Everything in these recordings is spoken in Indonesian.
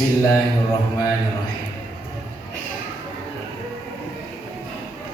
Bismillahirrahmanirrahim.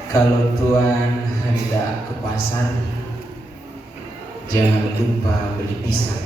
Kalau Tuhan hendak ke pasar, jangan lupa beli pisang.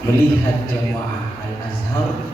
Melihat jamaah Al-Azhar,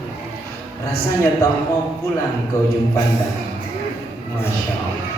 rasanya tak mau pulang ke ujung pandang. Masya Allah.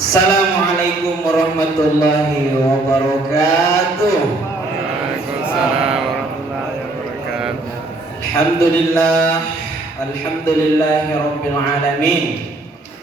Assalamualaikum warahmatullahi wabarakatuh. Waalaikumsalam warahmatullahi wabarakatuh. Alhamdulillahi rabbil alamin.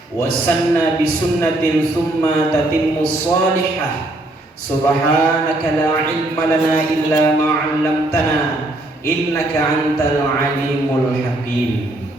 Wasanna bisunnatin thumma tatimmu salihah. Subhanaka la ilma lana illa ma 'allamtana innaka antal alimul hakim.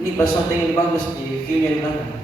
Ini bahasa ini bagus di view-nya di belakang.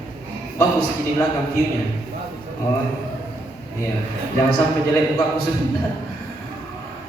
Bagus di belakang view-nya. Oh. Iya, jangan sampai jelek muka khusus.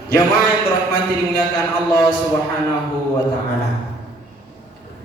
Jamaah yang dirahmati dimuliakan Allah Subhanahu wa taala.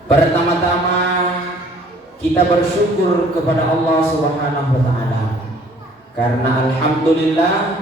Pertama-tama kita bersyukur kepada Allah Subhanahu wa taala karena alhamdulillah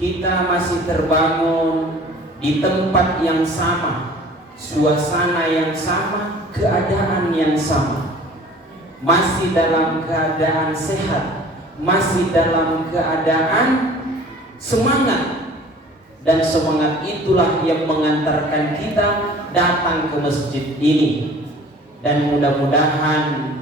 kita masih terbangun di tempat yang sama, suasana yang sama, keadaan yang sama. Masih dalam keadaan sehat, masih dalam keadaan semangat. Dan semangat itulah yang mengantarkan kita datang ke masjid ini. Dan mudah-mudahan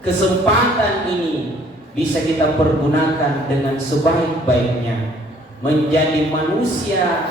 kesempatan ini bisa kita pergunakan dengan sebaik-baiknya, menjadi manusia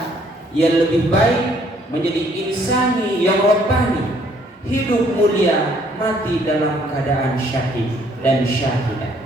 yang lebih baik, menjadi insani yang rabbani, hidup mulia, mati dalam keadaan syahid dan syahidah.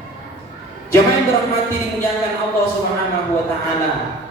Jemaah yang dirahmati dimuliakan Allah Subhanahu wa taala.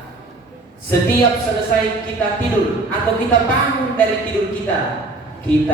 Setiap selesai kita tidur atau kita bangun dari tidur kita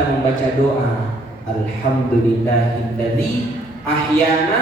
membaca doa Alhamdulillahilladzi ahyana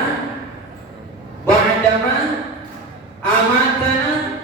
ba'dama amatana.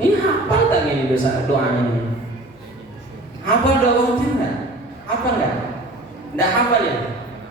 Ini hafal tak ini doa ini? Hafal doa bangun tidur enggak? Hafal enggak? Enggak hafal ya?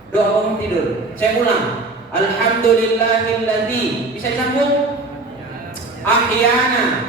Doa bangun tidur. Saya ulang. Alhamdulillahilladzi. Bisa sambung? Ahyana.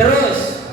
Terus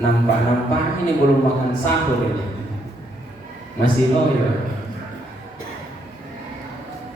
nampak ini belum makan sahur ini. Masih mau ya.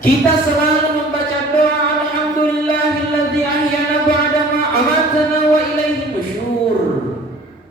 Kita selalu membaca doa Alhamdulillahilladzi ahyana ba'dama amatana wa ilaihi nusyur.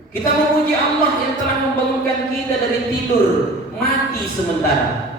Kita memuji Allah yang telah membangunkan kita dari tidur mati sementara.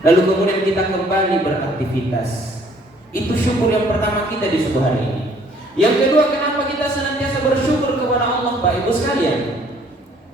Lalu kemudian kita kembali beraktivitas. Itu syukur yang pertama kita di subuh hari ini. Yang kedua, kenapa kita senantiasa bersyukur kepada Allah, Bapak Ibu sekalian?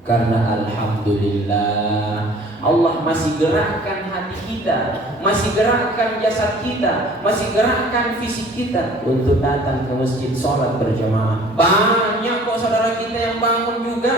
Karena alhamdulillah Allah masih gerakkan hati kita, masih gerakkan jasad kita, masih gerakkan fisik kita untuk datang ke masjid sholat berjamaah. Banyak kok saudara kita yang bangun juga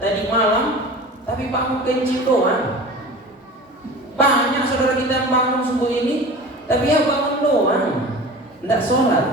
tadi malam, tapi bangun kencing doang. Banyak saudara kita yang bangun subuh ini, tapi ya bangun doang, tidak sholat.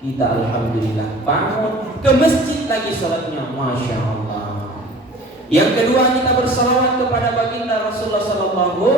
Kita alhamdulillah bangun ke masjid lagi sholatnya, masya Allah. Yang kedua, kita bersalawat kepada baginda Rasulullah Sallallahu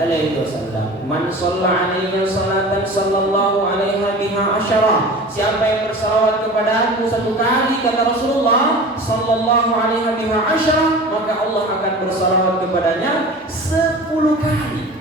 Alaihi Wasallam. Man shalla alaihi salatan sallallahu alaiha biha asyara. Siapa yang bersalawat kepada aku satu kali, kata Rasulullah Sallallahu alaihi biha asyara, maka Allah akan bersalawat kepadanya 10 kali.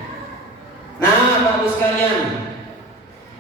Nah, Bapak sekalian,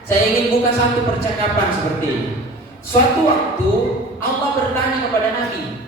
saya ingin buka satu percakapan seperti ini. Suatu waktu Allah bertanya kepada Nabi,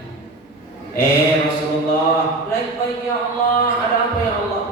Rasulullah, baik-baik ya Allah, ada apa ya Allah?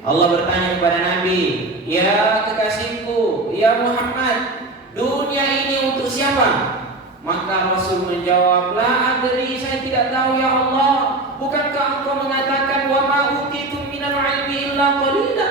Allah bertanya kepada Nabi, ya kekasihku, ya Muhammad, dunia ini untuk siapa? Maka Rasul menjawab, la adri, saya tidak tahu ya Allah. Bukankah engkau mengatakan wa ma utitum minal ilmi illa qalila?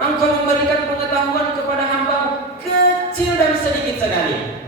Engkau memberikan pengetahuan kepada hamba kecil dan sedikit sekali.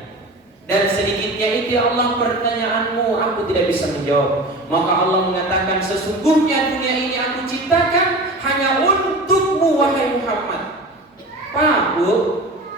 Dan sedikitnya itu ya Allah pertanyaanmu, aku tidak bisa menjawab. Maka Allah mengatakan, sesungguhnya dunia ini aku ciptakan hanya untukmu wahai Muhammad. Pak Bu,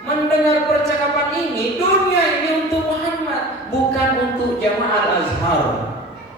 mendengar percakapan ini, dunia ini untuk Muhammad, bukan untuk jamaah Al-Azhar.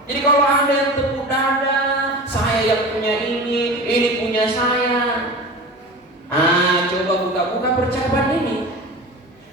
Jadi kalau ada yang tepuk dada, saya yang punya ini punya saya. Coba buka-buka percakapan ini.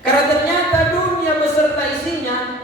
Karena ternyata dunia beserta isinya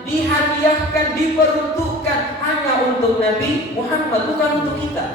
dihadiahkan, diperuntukkan hanya untuk Nabi Muhammad, bukan untuk kita.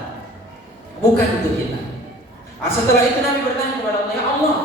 Bukan untuk kita. Setelah itu Nabi bertanya kepada Allah, ya Allah,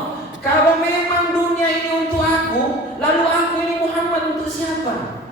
kalau memang dunia ini untuk aku, lalu aku ini Muhammad untuk siapa?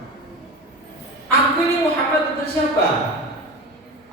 Aku ini Muhammad untuk siapa?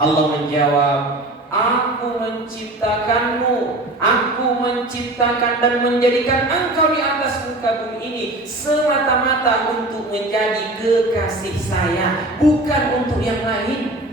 Allah menjawab, aku menciptakanmu, aku menciptakan dan menjadikan engkau di atas muka bumi ini semata-mata untuk menjadi kekasih saya, bukan untuk yang lain.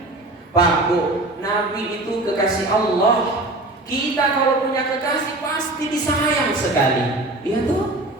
Pak, Bu, Nabi itu kekasih Allah. Kita kalau punya kekasih pasti disayang sekali. Iya tuh.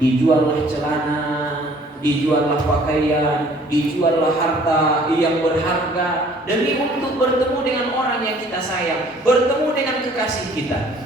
Dijuallah celana, dijuallah pakaian, dijuallah harta yang berharga demi untuk bertemu dengan orang yang kita sayang, bertemu dengan kekasih kita.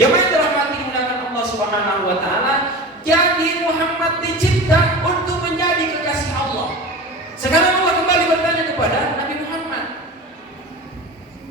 Jemaah yang dirahmati dimuliakan Allah Subhanahu wa taala, jadi Muhammad dicipta untuk menjadi kekasih Allah. Sekarang Allah kembali bertanya kepada Nabi Muhammad,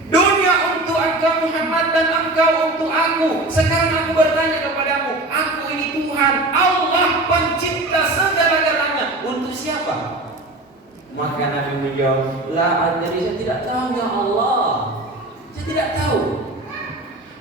dunia untuk engkau Muhammad dan engkau untuk aku. Sekarang aku bertanya kepadamu, aku ini Tuhan, Allah pencipta segala-galanya, untuk siapa? Maka Nabi menjawab, la adri, saya tidak tahu ya Allah, saya tidak tahu.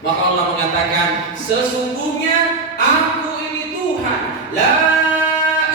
Maka Allah mengatakan, sesungguhnya aku ini Tuhan, la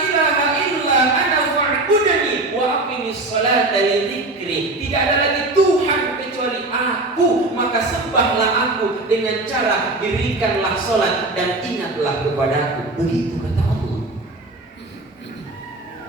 ilaha illa ana fa'budni wa aqimis salata li dzikri. Tidak ada lagi Tuhan kecuali aku, maka sembahlah aku dengan cara dirikanlah salat dan ingatlah kepadaku. Begitu kata Allah.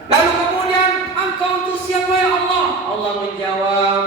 Lalu kemudian, engkau untuk siapa ya Allah? Allah menjawab,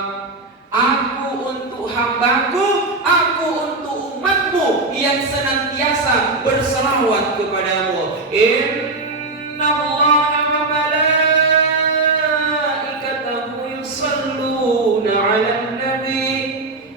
aku untuk hambaku, aku untuk umatmu yang senantiasa berselawat kepadamu. Inna Allaha wa malaikatahu yusalluna 'alan nabi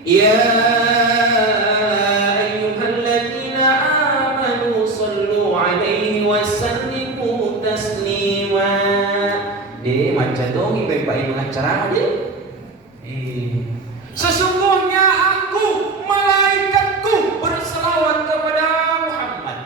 ya ayyuhalladzina amanu sallu 'alaihi wa sallimu taslima. Dia macam dong Bapak Ibu acara dia. Sesungguhnya aku, malaikatku berselawat kepada Muhammad.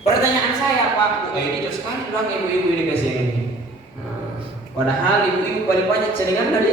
Pertanyaan saya, Pak, ini jauh sekali bilang ibu-ibu ini kasih ini. Padahal ibu-ibu paling banyak celingan tadi.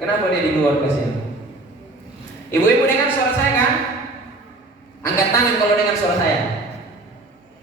Kenapa dia di luar kasih? Ibu-ibu dengar suara saya kan? Angkat tangan kalau dengar suara saya.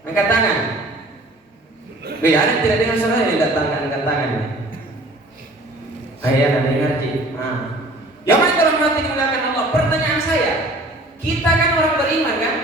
Angkat tangan. Ada yang tidak dengar suara saya? Tidak angkat tangan. Saya ada dengar sih. Yang mana dalam hati dimuliakan Allah? Pertanyaan saya, kita kan orang beriman kan?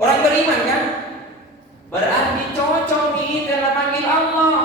Orang beriman kan? Berarti cocok nih dalam panggil Allah.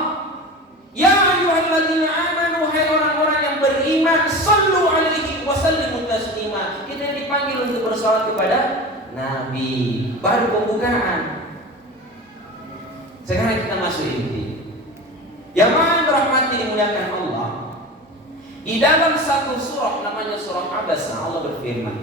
Ya ayyuhalladzina amanu, hai orang-orang yang beriman, sallu alaihi wa sallimu taslima. Kita dipanggil untuk bersalawat kepada Nabi. Baru pembukaan. Sekarang kita masuk inti. Yang mana rahmati dimuliakan Allah. Di dalam satu surah namanya surah Abasa, Allah berfirman,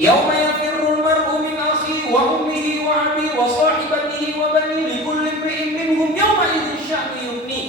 Yauma yafirrul mar'u min akhihi wa ummihi wa abihi wa sahibatihi wa banihi likulli imri'in minhum yawma idzin sya'nu yughni.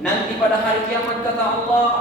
Nanti pada hari kiamat kata Allah,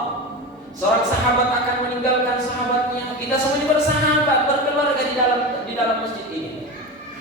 seorang sahabat akan meninggalkan sahabatnya. Kita semuanya bersahabat, berkeluarga di dalam masjid ini.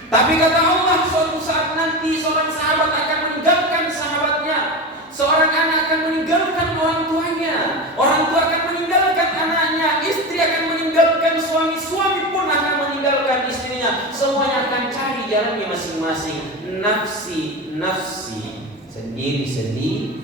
Tapi kata Allah, suatu saat nanti seorang sahabat akan meninggalkan sahabatnya. Seorang anak akan meninggalkan orang tuanya, orang tua akan meninggalkan anaknya, istri akan meninggalkan suami, suami pun akan meninggalkan istrinya. Semuanya akan cari jalannya masing-masing. Nafsi, nafsi, sendiri.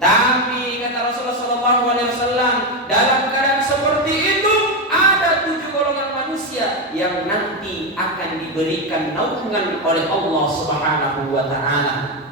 Tapi kata Rasulullah SAW, dalam keadaan seperti itu ada 7 golongan manusia yang nanti akan diberikan naungan oleh Allah Subhanahu wa taala.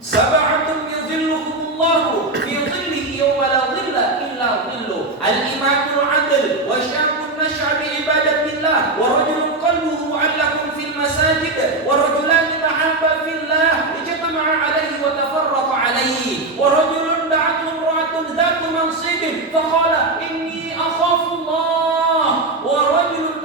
Sab'atun yudhilluhumullahu fi dhillihi yawma la dhilla illa dhilluh. Al-imamul 'adl wa syabun nash'a bi ibadatillah wa rajulun qalbuhu mu'allaqun fil masajid wa rajulani tahabba fillah ijtama'a 'alayhi wa tafarraqa 'alayhi wa rajulun da'athu imra'atun dhatu mansibin faqala inni akhafu Allah wa rajulun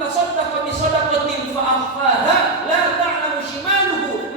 tasaddaqa bi sadaqatin fa akhfaha la ta'lamu shimaluhu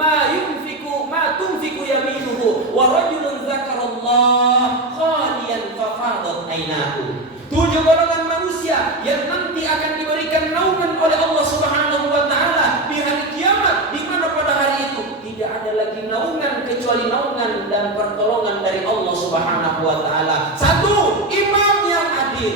ma tunfiku yaminuhu wa rajulun dzakarallah khaliyan fa fadat ainahu. 7 golongan manusia yang nanti akan diberikan naungan oleh Allah Subhanahu wa taala di hari kiamat, di mana pada hari itu tidak ada lagi lagi naungan kecuali naungan dan pertolongan dari Allah Subhanahu wa taala. Satu, imam yang adil.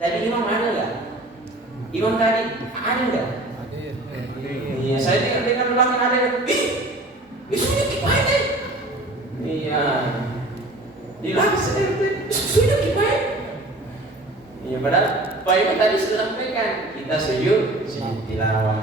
Tadi imam ada enggak? Imam tadi ada enggak? Iya, saya dengar belakang ada. Sudah kifayah. Iya. Dilang sudah kifayah. Iya, padahal Pak Ibu tadi sudah sampaikan kita sujud tilawah.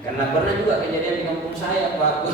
Karena pernah juga kejadian di kampung saya, Pak,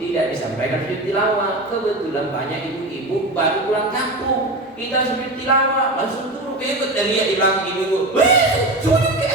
tidak disampaikan sujud tilawah. Kebetulan banyak ibu-ibu baru pulang kampung. Kita sujud tilawah, langsung turun ikut dari dia di belakang ibu-ibu. Sujud ke?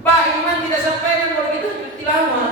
Pak, imam tidak sampaikan kalau kita sujud tilawah.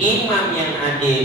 Imam yang adil.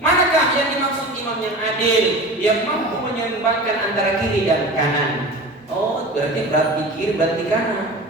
Manakah yang dimaksud imam yang adil? Yang mampu menyeimbangkan antara kiri dan kanan. Oh, berarti kiri, berarti kanan.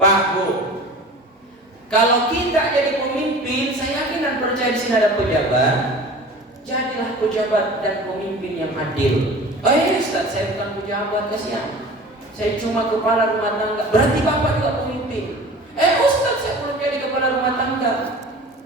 Pak, Bu, kalau kita jadi pemimpin, saya yakin dan percaya di sini ada pejabat. Jadilah pejabat dan pemimpin yang adil. Ustaz, saya bukan pejabat, kasihan. Saya cuma kepala rumah tangga. Berarti Bapak juga pemimpin. Ustaz, saya belum jadi kepala rumah tangga.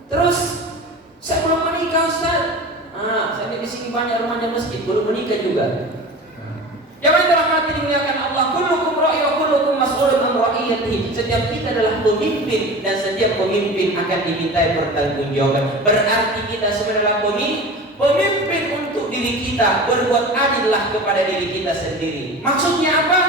Terus saya belum menikah, Ustaz. Saya di sini banyak remaja masjid belum menikah juga. Jangan dirahmati dimuliakan Allah. Kullukum ra'i wa kullukum mas'ulun an ra'iyatihi. Setiap kita adalah pemimpin dan setiap pemimpin akan dimintai pertanggungjawaban. Berarti kita sebenarnya pemimpin untuk diri kita. Berbuat adillah kepada diri kita sendiri. Maksudnya apa?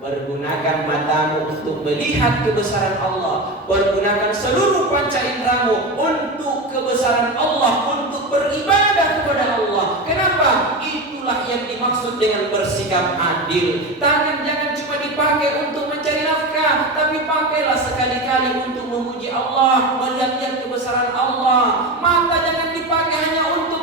Pergunakan matamu untuk melihat kebesaran Allah. Pergunakan seluruh panca indramu untuk kebesaran Allah, untuk beribadah kepada Allah. Kenapa? Itulah yang dimaksud dengan bersikap adil. Tangan jangan cuma dipakai untuk mencari nafkah, tapi pakailah sekali-kali untuk memuji Allah, melihat kebesaran Allah. Mata jangan dipakai hanya untuk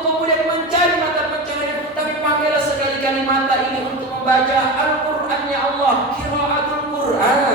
kemudian mencari mata pencaharian, tapi pakailah sekali-kali mata ini untuk membaca Al-Qur'annya Allah, qiraatul Qur'an.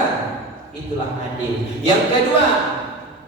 Itulah adil. Yang kedua,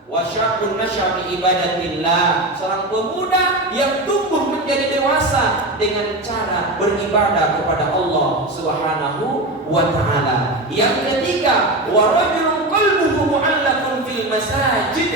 wasyakun nasyabi ibadatillah, seorang pemuda yang tumbuh menjadi dewasa dengan cara beribadah kepada Allah Subhanahu wa taala. Yang ketiga, wa rajulun qalbuhu mu'allaqun fil masajid,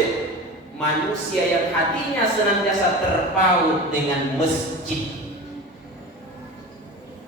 manusia yang hatinya senantiasa terpaut dengan masjid.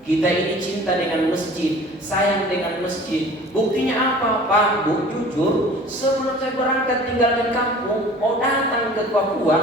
Kita ini cinta dengan masjid, sayang dengan masjid. Buktinya apa, Pak? Bu, jujur, sebelum saya berangkat tinggalkan kampung, mau datang ke Papua,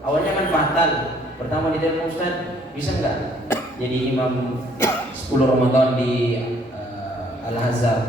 awalnya kan batal. Pertama ditelepon, Ustaz, bisa nggak jadi imam 10 Ramadan di Al-Azhar?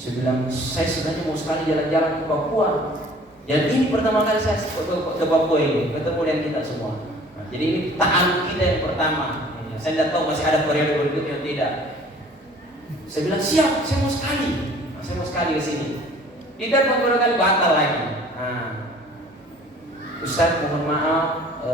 Saya bilang, saya sebenarnya mau sekali jalan-jalan ke Papua. Dan ini pertama kali saya ke Papua ini, ketemu dengan kita semua. Jadi ini ta'aluk kita yang pertama. Saya tidak tahu masih ada periode berikutnya atau tidak. Saya bilang siap, saya mau sekali. Saya mau sekali ke sini. Tidak beberapa kali batal lagi. Ustaz, mohon maaf,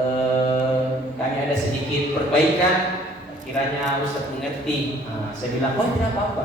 kami ada sedikit perbaikan. Kiranya Ustaz mengerti. Saya bilang, tidak apa-apa.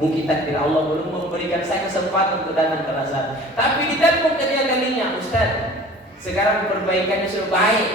Mungkin takdir Allah belum memberikan saya kesempatan untuk datang ke Al-Azhar. Tapi di telepon kalinya, Ustaz, sekarang perbaikannya sudah baik.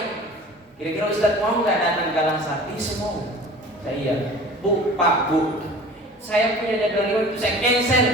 Kira-kira Ustaz mau nggak datang ke Al-Azhar? Ini semua. Saya, Bu, Pak, Bu, saya punya jadwal itu saya cancel.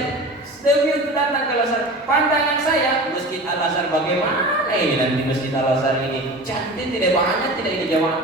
Demi untuk datang ke Al-Azhar. Pandangan saya, Masjid Al-Azhar bagaimana ini nanti Masjid Al-Azhar ini? Cantik, tidak banyak, tidak ini jamaah.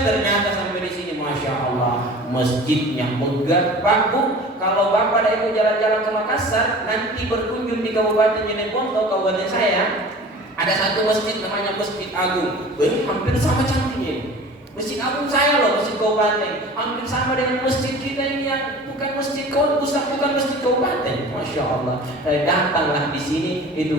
Ternyata sampai di sini, Masya Allah, masjidnya megah, Pak, Bu. Kalau Bapak dan Ibu jalan-jalan ke Makassar, nanti berkunjung di Kabupaten Jeneponto, kabupaten saya. Ada satu masjid namanya Masjid Agung. Hampir sama cantiknya. Masjid Agung saya loh, masjid kabupaten. Hampir sama dengan masjid kita ini yang bukan masjid pusat, bukan masjid kabupaten. Masya Allah. Datanglah di sini itu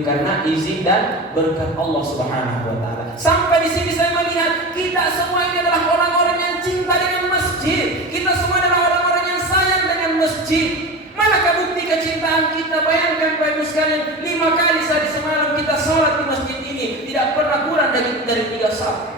karena izin dan berkat Allah Subhanahu wa taala. Sampai di sini saya melihat kita semua ini adalah orang-orang yang cinta dengan masjid. Kita semua adalah orang-orang yang sayang dengan masjid. Manakah bukti kecintaan kita? Bayangkan Bapak Ibu sekalian, 5 kali sehari semalam kita sholat di masjid ini, tidak pernah kurang dari 3 saf.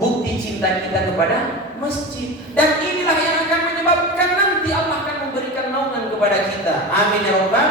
Bukti cinta kita kepada masjid. Dan inilah yang akan menyebabkan nanti Allah akan memberikan naungan kepada kita. Amin ya rabbal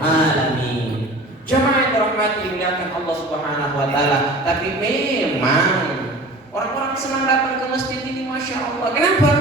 alamin. Jemaah yang dirahmati dimuliakan Allah Subhanahu wa taala. Tapi memang orang-orang senang datang ke masjid ini, Masya Allah. Kenapa?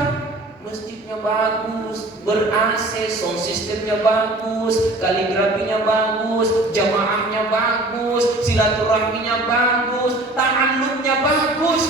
masjidnya bagus, ber-AC, sound systemnya bagus, kaligrafinya bagus, jamaahnya bagus, silaturahminya bagus, ta'alluqnya bagus.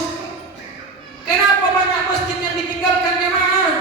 Kenapa banyak masjid yang ditinggalkan jemaah?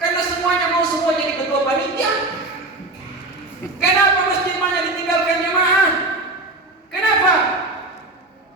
Karena semuanya mau semua jadi ketua panitia. Kenapa masjid banyak ditinggalkan jemaah? Kenapa?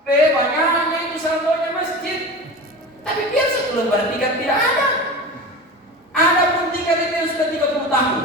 Banyaknya itu saldonya masjid. Tapi biasa belum berarti kan tidak ada. Ada pun tingkat itu yang sudah 30 tahun.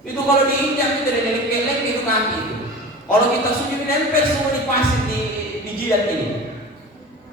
Itu kalau diinjak itu dari kelek itu kaki itu. Kalau kita sujud nempel semua di pasir di jidat ini.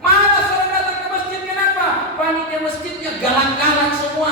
Malas orang datang ke masjid, kenapa? Panitia masjidnya galak-galak semua.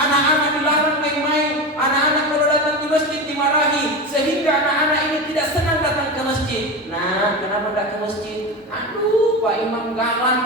Anak-anak dilarang main-main. Anak-anak kalau datang di masjid dimarahi, sehingga anak-anak ini tidak senang datang ke masjid. Nah, kenapa tidak ke masjid? Aduh, Pak Imam galak.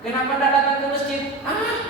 Kenapa tidak datang ke masjid?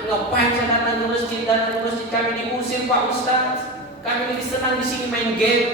Ngapain saya datang ke masjid? Datang ke masjid kami diusir Pak Ustaz. Kami lebih senang di sini main game.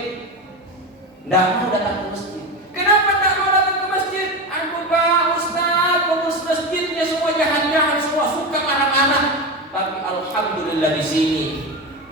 Tidak mau datang ke masjid. Kenapa tidak mau datang ke masjid? Aduh Pak Ustaz, pengurus masjidnya semua jahat-jahat, semua suka anak-anak. Tapi alhamdulillah di sini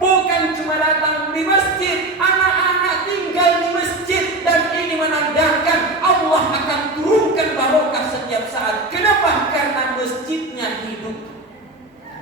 bukan cuma datang di masjid, anak-anak tinggal di masjid, dan ini menandakan Allah akan turunkan barokah setiap saat. Kenapa? Karena masjidnya hidup.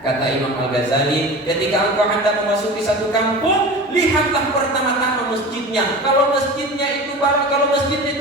Kata Imam Al-Ghazali, ketika engkau hendak memasuki satu kampung, lihatlah pertama-tama masjidnya. Kalau masjidnya itu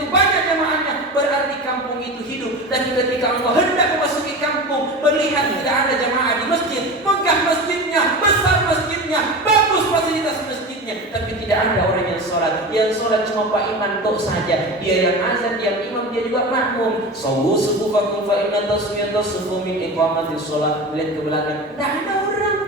banyak jamaahnya, berarti kampung itu hidup. Dan ketika engkau hendak memasuki kampung, melihat tidak ada jamaah di masjid, megah masjidnya, besar masjidnya, bagus fasilitas masjidnya, tapi tidak ada orang yang sholat. Yang sholat cuma Pak Iman tok saja. Dia yang azan, dia yang imam, dia juga makmum. Sawu sufufakum fa inna tasmiyata sufu min iqamatis sholat. Lihat ke belakang, tidak ada orang.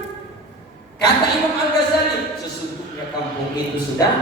Kata Imam Al-Ghazali, sesungguhnya kampung itu sudah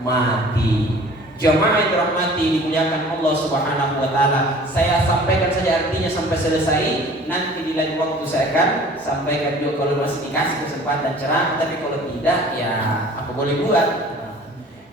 mati. Jamaah yang dirahmati, dimuliakan Allah Subhanahu wa taala. Saya sampaikan saja artinya sampai selesai. Nanti di lain waktu saya akan sampaikan juga kalau masih dikasih kesempatan ceramah, tapi kalau tidak ya apa boleh buat.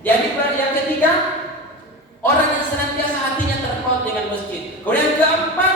Jadi yang ketiga, orang yang senantiasa hatinya terpaut dengan masjid. Kemudian yang keempat,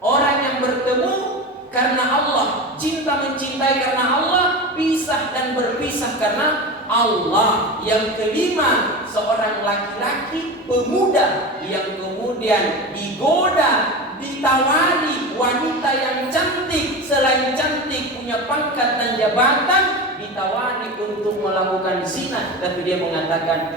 orang yang bertemu karena Allah, cinta mencintai karena Allah, pisah dan berpisah karena Allah. Yang kelima, seorang laki-laki pemuda yang kemudian digoda, ditawari wanita yang cantik, selain cantik punya pangkat dan jabatan, ditawari untuk melakukan zina, tapi dia mengatakan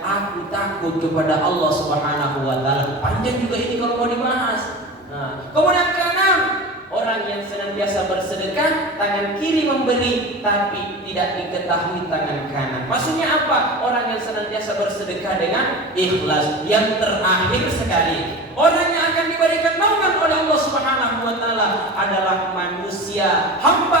aku takut kepada Allah Subhanahu wa taala. Panjang juga ini kalau mau dibahas. Nah, kemudian keenam, orang yang senantiasa bersedekah, tangan kiri memberi tapi tidak diketahui tangan kanan. Maksudnya apa? Orang yang senantiasa bersedekah dengan ikhlas. Yang terakhir sekali, orang yang akan diberikan naungan oleh Allah Subhanahu wa taala adalah manusia, hamba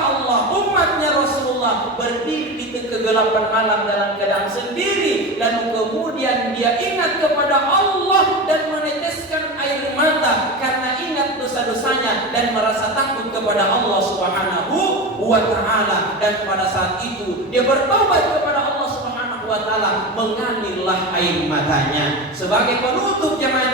Allah, umatnya Rasulullah, berdiri di kegelapan malam dalam keadaan sendiri, lalu kemudian dia ingat kepada Allah dan meneteskan air mata karena ingat dosa-dosanya dan merasa takut kepada Allah Subhanahu wa taala, dan pada saat itu dia bertobat kepada Allah Subhanahu wa taala, mengalirlah air matanya. Sebagai penutup jemaah yang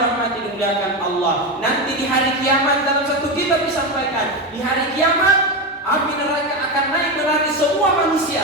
dirahmati dimuliakan Allah, nanti di hari kiamat dalam satu kitab disampaikan, di hari kiamat api neraka akan naik menari semua manusia,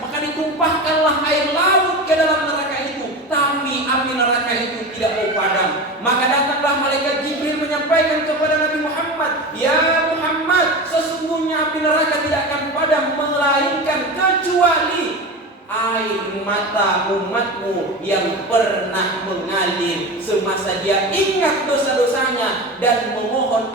maka ditumpahkanlah air laut ke dalam neraka itu, tapi api neraka itu tidak mau padam. Maka datanglah malaikat Jibril menyampaikan kepada Nabi Muhammad, ya Muhammad, sesungguhnya api neraka tidak akan padam melainkan kecuali air mata umatmu yang pernah mengalir semasa dia ingat dosa-dosanya dan memohon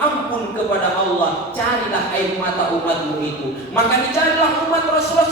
ampun kepada Allah. Carilah air mata umatmu itu. Maka dicarilah umat Rasulullah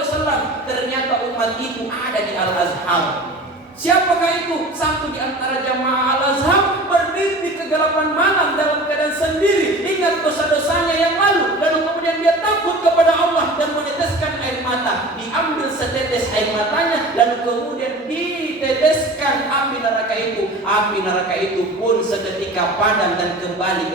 SAW. Ternyata umat itu ada di Al-Azhar. Siapakah itu? Satu di antara jamaah Al-Azhar berdiri di kegelapan malam dalam keadaan sendiri, ingat dosa-dosanya yang lalu, lalu kemudian dia takut kepada Allah dan meneteskan air mata. Diambil setetes air matanya, lalu kemudian diteteskan api neraka itu. Api neraka itu pun seketika padam dan kembali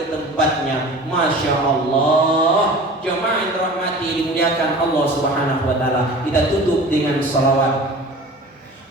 ke tempatnya. Masya Allah. Jemaah yang dirahmati, dimuliakan Allah Subhanahu wa taala. Kita tutup dengan salawat.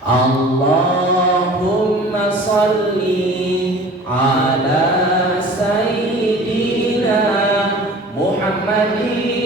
Allahumma salli ala sayyidina Muhammadin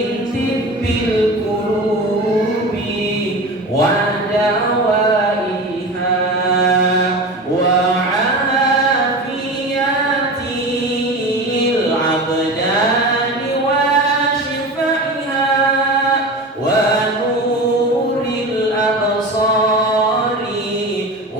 ودوائها وعافية الأبدان وشفائها ونور الأبصار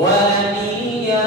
وديائها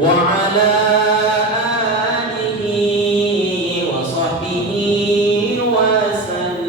وعلى آله وصحبه وسلم.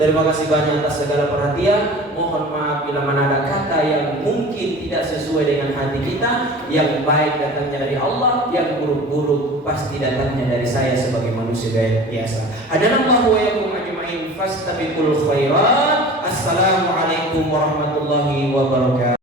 Terima kasih banyak atas segala perhatian. Mohon maaf bila mana ada kata yang mungkin tidak sesuai dengan hati kita. Yang baik datangnya dari Allah, yang buruk-buruk pasti datangnya dari saya sebagai manusia biasa. Hadanallahu wa iyyakum ajma'in fastabiqul khairat. Assalamualaikum warahmatullahi wabarakatuh.